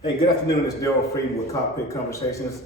Hey, good afternoon. It's Daryl Freed with Cockpit Conversations.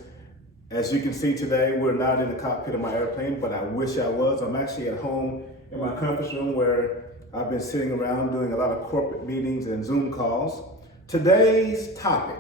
As you can see today, we're not in the cockpit of my airplane, but I wish I was. I'm actually at home in my conference room where I've been sitting around doing a lot of corporate meetings and Zoom calls. Today's topic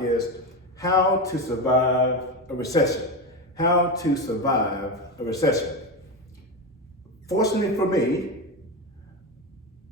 is how to survive a recession. How to survive a recession. Fortunately for me,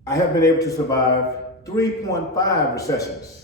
I have been able to survive 3.5 recessions.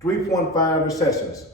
3.5 recessions.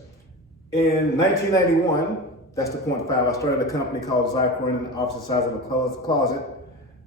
In 1991, that's the 0.5, I started a company called Zycor in the office size of a closet.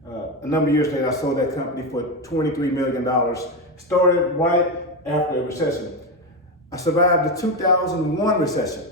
A number of years later, I sold that company for $23 million. Started right after a recession. I survived the 2001 recession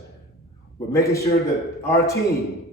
with making sure that our team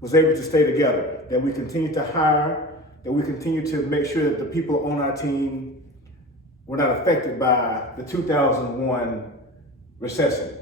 was able to stay together, that we continued to hire, that we continued to make sure that the people on our team were not affected by the 2001 recession.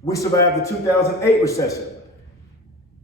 We survived the 2008 recession.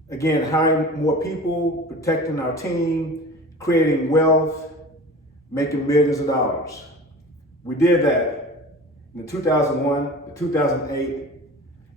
Again, hiring more people, protecting our team, creating wealth, making millions of dollars. We did that in the 2001, the 2008,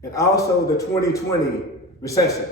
and also the 2020 recession.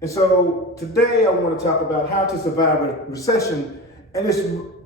And so today I want to talk about how to survive a recession, and it's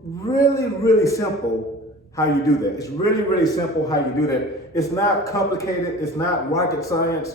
really simple how you do that. It's really simple how you do that. It's not complicated. It's not rocket science.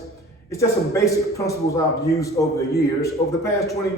It's just some basic principles I've used over the years, over the past 20,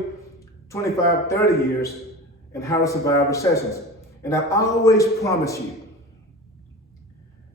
25, 30 years, and how to survive recessions. And I always promise you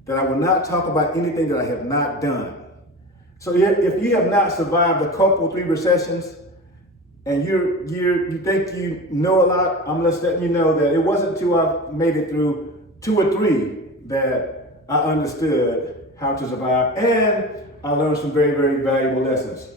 that I will not talk about anything that I have not done. So if you have not survived a couple, 3 recessions, and you think you know a lot, I'm just letting you know that it wasn't until I made it through 2 or 3 that I understood how to survive, and I learned some very valuable lessons.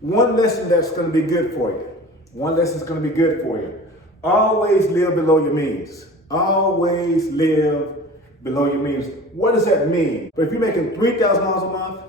One lesson that's going to be good for you. One lesson that's going to be good for you. Always live below your means. Always live below your means. What does that mean? But if you're making $3,000 a month,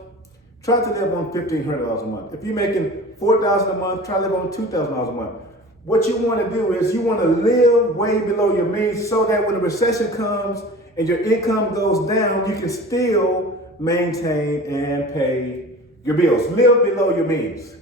try to live on $1,500 a month. If you're making $4,000 a month, try to live on $2,000 a month. What you want to do is you want to live way below your means so that when a recession comes and your income goes down, you can still maintain and pay your bills. Live below your means.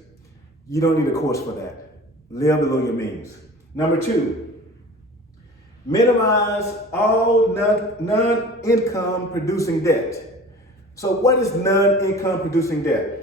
You don't need a course for that. Live below your means. Number 2, minimize all non-income producing debt. So what is non-income producing debt?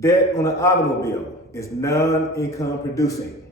Debt on an automobile is non-income producing.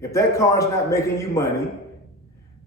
If that car is not making you money,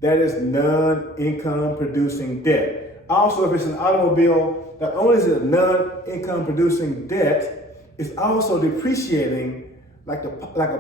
that is non-income producing debt. Also, if it's an automobile, not only is it non-income producing debt, it's also depreciating like a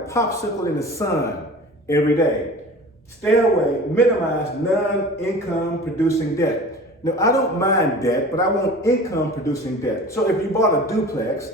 popsicle in the sun every day. Stay away, minimize non-income producing debt. Now, I don't mind debt, but I want income producing debt. So if you bought a duplex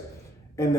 and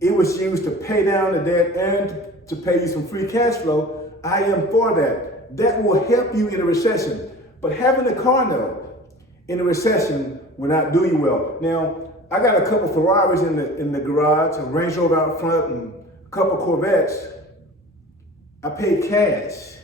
it was used to pay down the debt and to pay you some free cash flow, I am for that. That will help you in a recession. But having a car note in a recession will not do you well. Now, I got a couple Ferraris in the garage, a Range Rover out front, and a couple Corvettes. I paid cash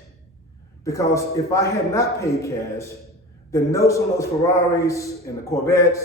because if I had not paid cash, the notes on those Ferraris and the Corvettes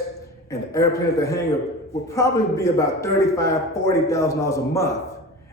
and the airplane at the hangar would probably be about $35,000, $40,000 a month.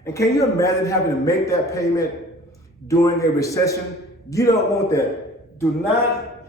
And can you imagine having to make that payment during a recession? You don't want that. Do not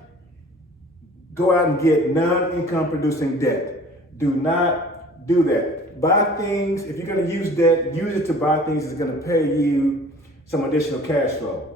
go out and get non-income producing debt. Do not do that. Buy things, if you're going to use debt, use it to buy things that's going to pay you some additional cash flow.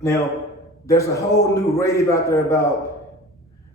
Now, there's a whole new rave out there about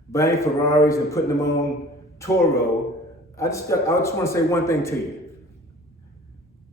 buying Ferraris and putting them on Toro. I just want to say one thing to you.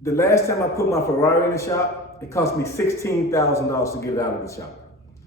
The last time I put my Ferrari in the shop, it cost me $16,000 to get it out of the shop.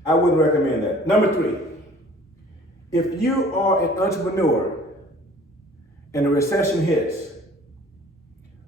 I wouldn't recommend that. Number 3, if you are an entrepreneur and a recession hits,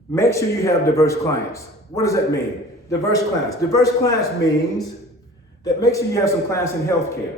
make sure you have diverse clients. What does that mean? Diverse clients. Diverse clients means that make sure you have some clients in healthcare,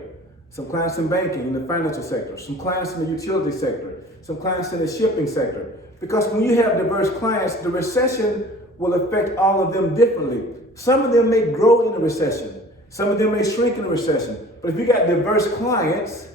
some clients in banking, in the financial sector, some clients in the utility sector, some clients in the shipping sector. Because when you have diverse clients, the recession will affect all of them differently. Some of them may grow in a recession. Some of them may shrink in a recession. But if you got diverse clients,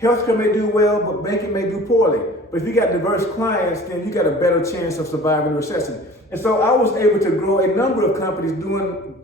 healthcare may do well, but banking may do poorly. But if you got diverse clients, then you got a better chance of surviving a recession. And so I was able to grow a number of companies during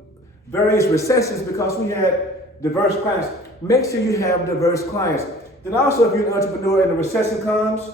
various recessions because we had diverse clients. Make sure you have diverse clients. Then also, if you're an entrepreneur and a recession comes,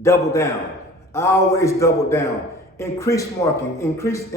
double down. I always double down. Increase marketing, increase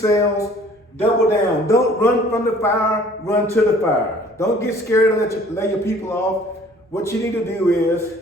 sales, double down. Don't run from the fire, run to the fire. Don't get scared and lay your people off. What you need to do is,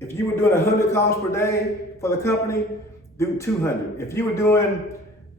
if you were doing 100 calls per day for the company, do 200. If you were doing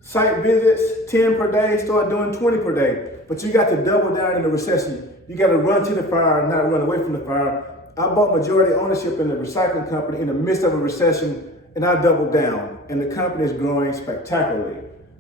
site visits, 10 per day, start doing 20 per day. But you got to double down in the recession. You got to run to the fire, not run away from the fire. I bought majority ownership in the recycling company in the midst of a recession, and I doubled down, and the company is growing spectacularly.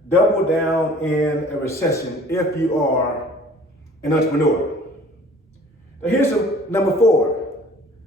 Double down in a recession if you are an entrepreneur. Now here's number 4.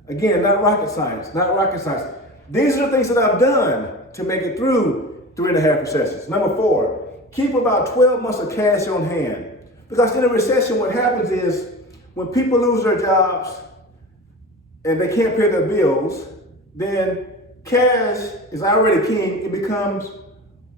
Again, not rocket science, not rocket science. These are the things that I've done to make it through 3.5 recessions. Number 4, keep about 12 months of cash on hand. Because in a recession, what happens is when people lose their jobs and they can't pay their bills, then cash is already king. It becomes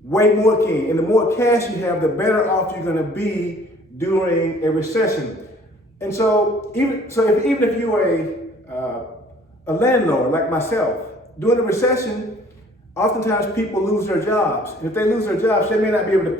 way more king. And the more cash you have, the better off you're going to be during a recession. And so even if you are a landlord like myself, during a recession, oftentimes people lose their jobs. And if they lose their jobs, they may not be able to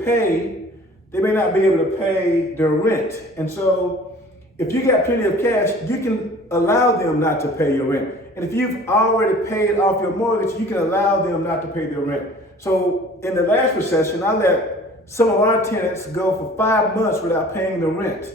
pay their rent. And so if you got plenty of cash, you can allow them not to pay your rent. And if you've already paid off your mortgage, you can allow them not to pay their rent. So in the last recession, I let some of our tenants go for 5 months without paying the rent.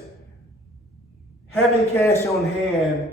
Having cash on hand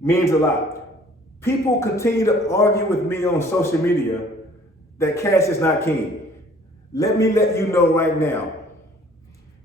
means a lot. People continue to argue with me on social media that cash is not king. Let me let you know right now.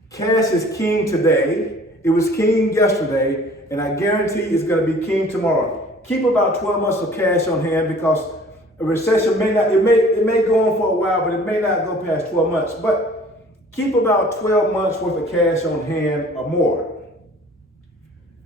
Cash is king today. It was king yesterday, and I guarantee it's going to be king tomorrow. Keep about 12 months of cash on hand because a recession may go on for a while, but it may not go past 12 months. But keep about 12 months worth of cash on hand or more.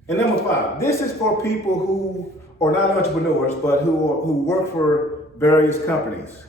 And number 5, this is for people who are not entrepreneurs, but who work for various companies.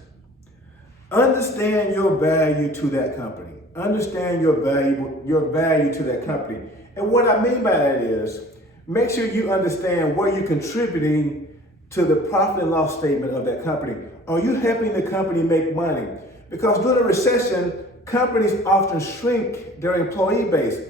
Understand your value to that company. Understand your value to that company. And what I mean by that is, make sure you understand where you're contributing to the profit and loss statement of that company. Are you helping the company make money? Because during a recession, companies often shrink their employee base.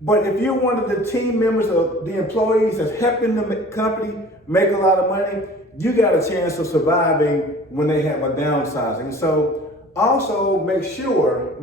But if you're one of the team members of the employees that's helping the company make a lot of money, you got a chance of surviving when they have a downsizing. And so also make sure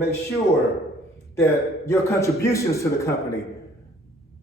that your contributions to the company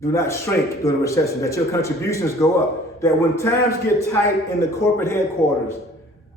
do not shrink during a recession, that your contributions go up, that when times get tight in the corporate headquarters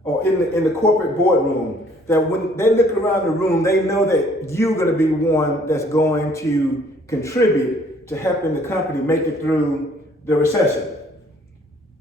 or in the corporate boardroom, that when they look around the room, they know that you're going to be one that's going to contribute to helping the company make it through the recession.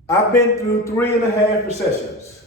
I've been through 3.5 recessions,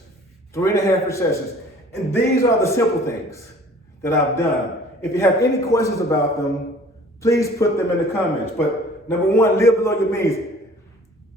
and these are the simple things that I've done. If you have any questions about them, please put them in the comments. But number 1, live below your means.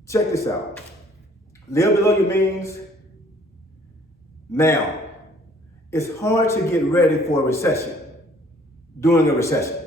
Check this out. Live below your means. Now, it's hard to get ready for a recession during a recession.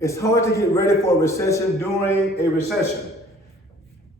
It's hard to get ready for a recession during a recession.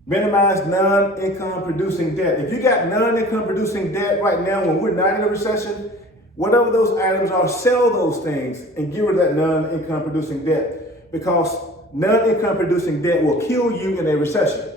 Minimize non-income producing debt. If you got non-income producing debt right now when we're not in a recession, whatever those items are, sell those things and get rid of that non-income producing debt, because non-income producing debt will kill you in a recession.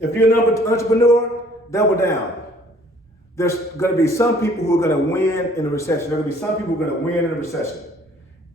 If you're an entrepreneur, double down. There's going to be some people who are going to win in a recession. There are going to be some people who are going to win in a recession.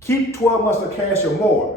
Keep 12 months of cash or more.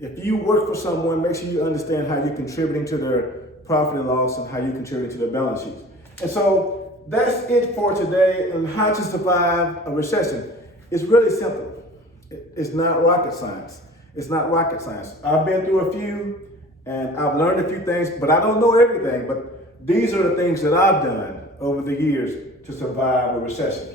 If you work for someone, make sure you understand how you're contributing to their profit and loss and how you're contributing to their balance sheets. And so that's it for today on how to survive a recession. It's really simple. It's not rocket science. It's not rocket science. I've been through a few and I've learned a few things, but I don't know everything. But these are the things that I've done over the years to survive a recession.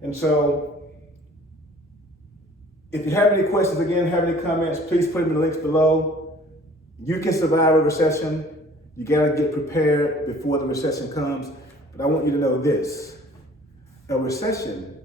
And so If you have any questions, again, have any comments, please put them in the links below. You can survive a recession. You gotta get prepared before the recession comes. But I want you to know this: a recession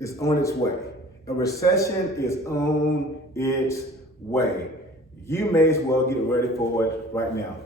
is on its way. A recession is on its way. You may as well get ready for it right now.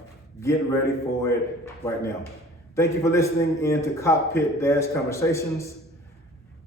Get ready for it right now. Thank you for listening in to Cockpit Dash Conversations.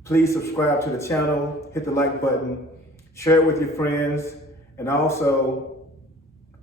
Please subscribe to the channel, hit the like button, share it with your friends, and also,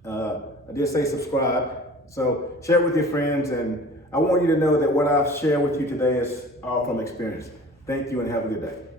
I did say subscribe, so share it with your friends, and I want you to know that what I've shared with you today is all from experience. Thank you and have a good day.